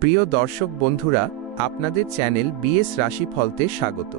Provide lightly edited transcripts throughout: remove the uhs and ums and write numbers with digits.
প্রিয় দর্শক বন্ধুরা, আপনাদের চ্যানেল বিএস রাশিফলতে স্বাগত।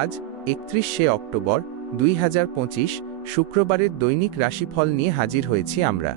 আজ 31শে অক্টোবর 2025 শুক্রবারের দৈনিক রাশিফল নিয়ে হাজির হয়েছি আমরা।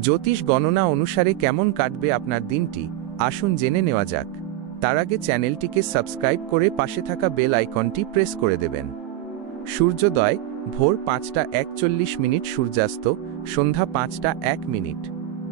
জ্যোতিষ গণনা অনুসারে কেমন কাটবে আপনার দিনটি, আসুন জেনে নেওয়া যাক। তার আগে চ্যানেলটিকে সাবস্ক্রাইব করে পাশে থাকা বেল আইকনটি প্রেস করে দেবেন। সূর্যোদয় ভোর 5টা 41 সূর্যাস্ত সন্ধ্যা 5টা 1।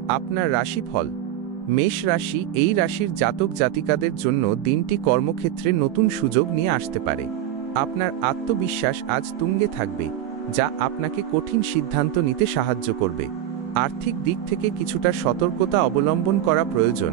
আপনার রাশিফল। মেষ রাশি। এই রাশির জাতক জাতিকাদের জন্য দিনটি কর্মক্ষেত্রে নতুন সুযোগ নিয়ে আসতে পারে। আপনার আত্মবিশ্বাস আজ তুঙ্গে থাকবে, যা আপনাকে কঠিন সিদ্ধান্ত নিতে সাহায্য করবে। আর্থিক দিক থেকে কিছুটা সতর্কতা অবলম্বন করা প্রয়োজন,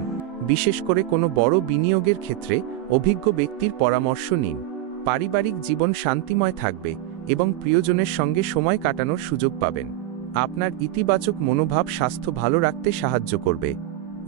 বিশেষ করে কোনো বড় বিনিয়োগের ক্ষেত্রে অভিজ্ঞ ব্যক্তির পরামর্শ নিন। পারিবারিক জীবন শান্তিময় থাকবে এবং প্রিয়জনের সঙ্গে সময় কাটানোর সুযোগ পাবেন। আপনার ইতিবাচক মনোভাব স্বাস্থ্য ভালো রাখতে সাহায্য করবে।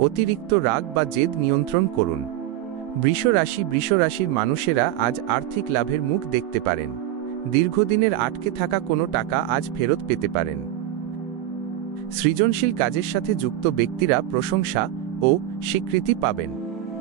অতিরিক্ত রাগ বা জেদ নিয়ন্ত্রণ করুন। বৃষ রাশি। বৃষ রাশির মানুষেরা আজ আর্থিক লাভের মুখ দেখতে পারেন। দীর্ঘদিনের আটকে থাকা কোনো টাকা আজ ফেরত পেতে পারেন। সৃজনশীল কাজের সাথে যুক্ত ব্যক্তিরা প্রশংসা ও স্বীকৃতি পাবেন।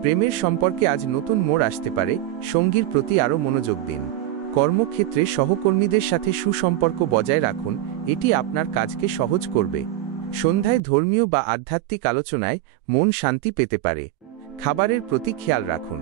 প্রেমের সম্পর্কে আজ নতুন মোড় আসতে পারে, সঙ্গীর প্রতি আরও মনোযোগ দিন। কর্মক্ষেত্রে সহকর্মীদের সাথে সুসম্পর্ক বজায় রাখুন, এটি আপনার কাজকে সহজ করবে। সন্ধ্যায় ধর্মীয় বা আধ্যাত্মিক আলোচনায় মন শান্তি পেতে পারে। খাবারের প্রতি খেয়াল রাখুন।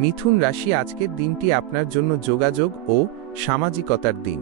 মিথুন রাশি। আজকের দিনটি আপনার জন্য যোগাযোগ ও সামাজিকতার দিন।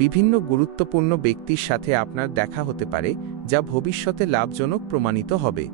বিভিন্ন গুরুত্বপূর্ণ ব্যক্তির সাথে আপনার দেখা হতে পারে, যা ভবিষ্যতে লাভজনক প্রমাণিত হবে।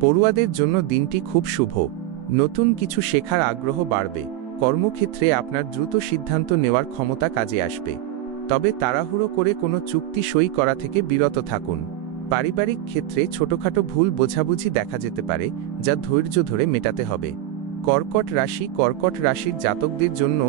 পড়ুয়াদের জন্য দিনটি খুব শুভ। নতুন কিছু শেখার আগ্রহ বাড়বে। কর্মক্ষেত্রে আপনার দ্রুত সিদ্ধান্ত নেওয়ার ক্ষমতা কাজে আসবে, তবে তাড়াহুড়ো করে কোনো চুক্তি সই করা থেকে বিরত থাকুন। পারিবারিক ক্ষেত্রে ছোটখাটো ভুল বোঝাবুঝি দেখা যেতে পারে, যা ধৈর্য ধরে মেটাতে হবে। কর্কট রাশি। কর্কট রাশির জাতকদের জন্য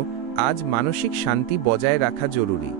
আজ মানসিক শান্তি বজায় রাখা জরুরি।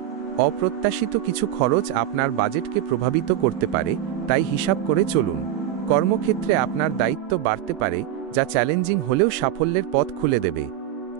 অপ্রত্যাশিত কিছু খরচ আপনার বাজেটকে প্রভাবিত করতে পারে, তাই হিসাব করে চলুন। কর্মক্ষেত্রে আপনার দায়িত্ব বাড়তে পারে, যা চ্যালেঞ্জিং হলেও সাফল্যের পথ খুলে দেবে।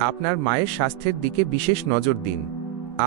আপনার মায়ের স্বাস্থ্যের দিকে বিশেষ নজর দিন।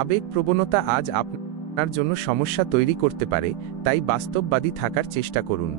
আবেগ প্রবণতা আজ আপনার জন্য সমস্যা তৈরি করতে পারে, তাই বাস্তববাদী থাকার চেষ্টা করুন।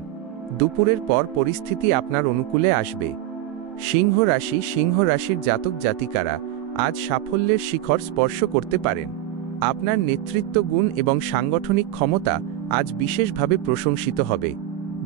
দুপুরের পর পরিস্থিতি আপনার অনুকূলে আসবে। সিংহ রাশি। সিংহ রাশির জাতক জাতিকারা আজ সাফল্যের শিখর স্পর্শ করতে পারেন। আপনার নেতৃত্ব গুণ এবং সাংগঠনিক ক্ষমতা আজ বিশেষভাবে প্রশংসিত হবে।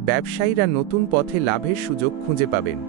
ব্যবসায়ীরা নতুন পথে লাভের সুযোগ খুঁজে পাবেন।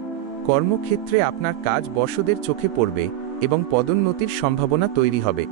কর্মক্ষেত্রে আপনার কাজ বসদের চোখে পড়বে এবং পদোন্নতির সম্ভাবনা তৈরি হবে।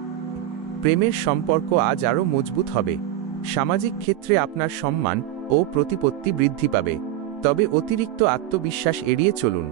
প্রেমের সম্পর্ক আজ আরও মজবুত হবে। সামাজিক ক্ষেত্রে আপনার সম্মান ও প্রতিপত্তি বৃদ্ধি পাবে, তবে অতিরিক্ত আত্মবিশ্বাস এড়িয়ে চলুন।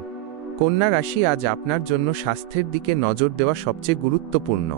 কন্যা রাশি। আজ আপনার জন্য স্বাস্থ্যের দিকে নজর দেওয়া সবচেয়ে গুরুত্বপূর্ণ।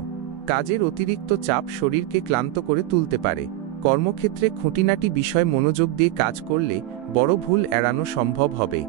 কাজের অতিরিক্ত চাপ শরীরকে ক্লান্ত করে তুলতে পারে। কর্মক্ষেত্রে খুঁটিনাটি বিষয় মনোযোগ দিয়ে কাজ করলে বড় ভুল এড়ানো সম্ভব হবে।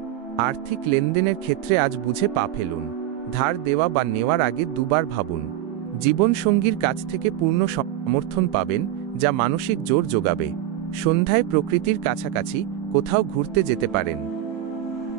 আর্থিক লেনদেনের ক্ষেত্রে আজ বুঝে পা ফেলুন। ধার দেওয়া বা নেওয়ার আগে দুবার ভাবুন। জীবনসঙ্গীর কাছ থেকে পূর্ণ সমর্থন পাবেন, যা মানসিক জোর যোগাবে। সন্ধ্যায় প্রকৃতির কাছাকাছি কোথাও ঘুরতে যেতে পারেন।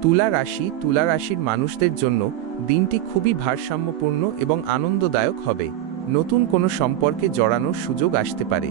তুলা রাশি। তুলা রাশির মানুষদের জন্য দিনটি খুবই ভারসাম্যপূর্ণ এবং আনন্দদায়ক হবে। নতুন কোনো সম্পর্কে জড়ানোর সুযোগ আসতে পারে।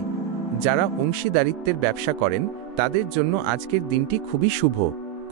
যারা অংশীদারিত্বের ব্যবসা করেন তাদের জন্য আজকের দিনটি খুবই শুভ।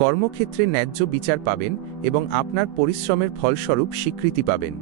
কর্মক্ষেত্রে ন্যায্য বিচার পাবেন এবং আপনার পরিশ্রমের ফলস্বরূপ স্বীকৃতি পাবেন।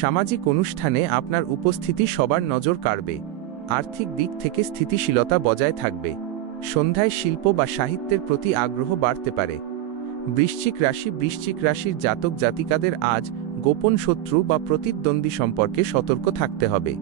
সামাজিক অনুষ্ঠানে আপনার উপস্থিতি সবার নজর কাড়বে। আর্থিক দিক থেকে স্থিতিশীলতা বজায় থাকবে। সন্ধ্যায় শিল্প বা সাহিত্যের প্রতি আগ্রহ বাড়তে পারে। বৃশ্চিক রাশি। বৃশ্চিক রাশির জাতক জাতিকাদের আজ গোপন শত্রু বা প্রতিদ্বন্দ্বী সম্পর্কে সতর্ক থাকতে হবে।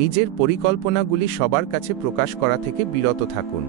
নিজের পরিকল্পনাগুলি সবার কাছে প্রকাশ করা থেকে বিরত থাকুন।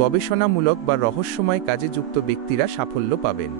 গবেষণামূলক বা রহস্যময় কাজে যুক্ত ব্যক্তিরা সাফল্য পাবেন।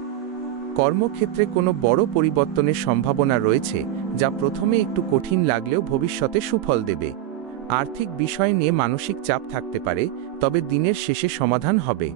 কর্মক্ষেত্রে কোনো বড় পরিবর্তনের সম্ভাবনা রয়েছে, যা প্রথমে একটু কঠিন লাগলেও ভবিষ্যতে সুফল দেবে। আর্থিক বিষয় নিয়ে মানসিক চাপ থাকতে পারে, তবে দিনের শেষে সমাধান হবে।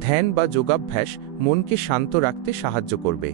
ধ্যান বা যোগাভ্যাস মনকে শান্ত রাখতে সাহায্য করবে।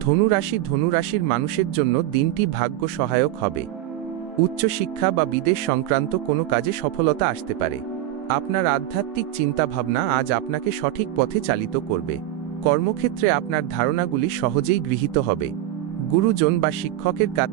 ধনুরাশি। ধনুরাশির মানুষের জন্য দিনটি ভাগ্য সহায়ক হবে। উচ্চশিক্ষা বা বিদেশ সংক্রান্ত কোনো কাজে সফলতা আসতে পারে। আপনার আধ্যাত্মিক চিন্তাভাবনা আজ আপনাকে সঠিক পথে চালিত করবে। কর্মক্ষেত্রে আপনার ধারণাগুলি সহজেই গৃহীত হবে। গুরুজন বা শিক্ষকের কাছ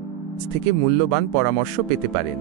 থেকে মূল্যবান পরামর্শ পেতে পারেন।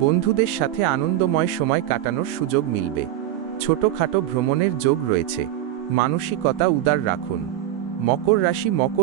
বন্ধুদের সাথে আনন্দময় সময় কাটানোর সুযোগ মিলবে। ছোটখাটো ভ্রমণের যোগ রয়েছে। মানসিকতা উদার রাখুন। মকর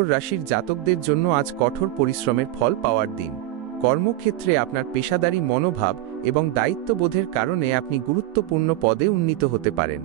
রাশির জাতকদের জন্য আজ কঠোর পরিশ্রমের ফল পাওয়ার দিন। কর্মক্ষেত্রে আপনার পেশাদারী মনোভাব এবং দায়িত্ববোধের কারণে আপনি গুরুত্বপূর্ণ পদে উন্নীত হতে পারেন।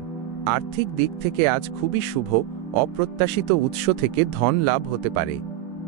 আর্থিক দিক থেকে আজ খুবই শুভ, অপ্রত্যাশিত উৎস থেকে ধন লাভ হতে পারে।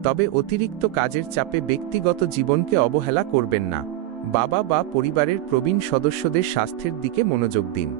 তবে অতিরিক্ত কাজের চাপে ব্যক্তিগত জীবনকে অবহেলা করবেন না। বাবা বা পরিবারের প্রবীণ সদস্যদের স্বাস্থ্যের দিকে মনোযোগ দিন।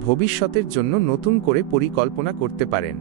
ভবিষ্যতের জন্য নতুন করে পরিকল্পনা করতে পারেন।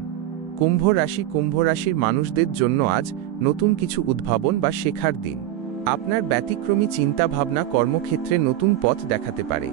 কুম্ভ রাশির মানুষদের জন্য আজ নতুন কিছু উদ্ভাবন বা শেখার দিন। আপনার ব্যতিক্রমী চিন্তাভাবনা কর্মক্ষেত্রে নতুন পথ দেখাতে পারে।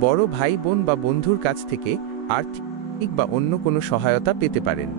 বড় ভাই বোন বা বন্ধুর কাছ থেকে আর্থিক বা অন্য কোনো সহায়তা পেতে পারেন।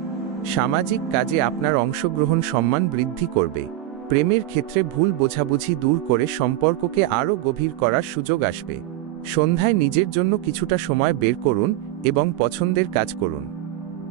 সামাজিক কাজে আপনার অংশগ্রহণ সম্মান বৃদ্ধি করবে। প্রেমের ক্ষেত্রে ভুল বোঝাবুঝি দূর করে সম্পর্ককে আরও গভীর করার সুযোগ আসবে। সন্ধ্যায় নিজের জন্য কিছুটা সময় বের করুন এবং পছন্দের কাজ করুন।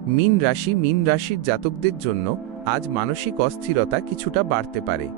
মীন রাশির জাতকদের জন্য আজ মানসিক অস্থিরতা কিছুটা বাড়তে পারে।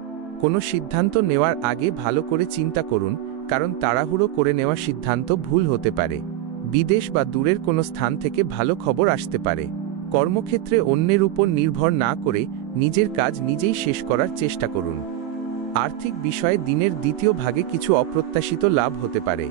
কোনো সিদ্ধান্ত নেওয়ার আগে ভালো করে চিন্তা করুন, কারণ তাড়াহুড়ো করে নেওয়া সিদ্ধান্ত ভুল হতে পারে। বিদেশ বা দূরের কোনো স্থান থেকে ভালো খবর আসতে পারে। কর্মক্ষেত্রে অন্যের উপর নির্ভর না করে নিজের কাজ নিজেই শেষ করার চেষ্টা করুন। আর্থিক বিষয়ে দিনের দ্বিতীয় ভাগে কিছু অপ্রত্যাশিত লাভ হতে পারে।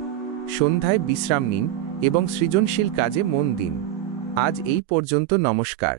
সন্ধ্যায় বিশ্রাম নিন এবং সৃজনশীল কাজে মন দিন। আজ এই পর্যন্ত, নমস্কার।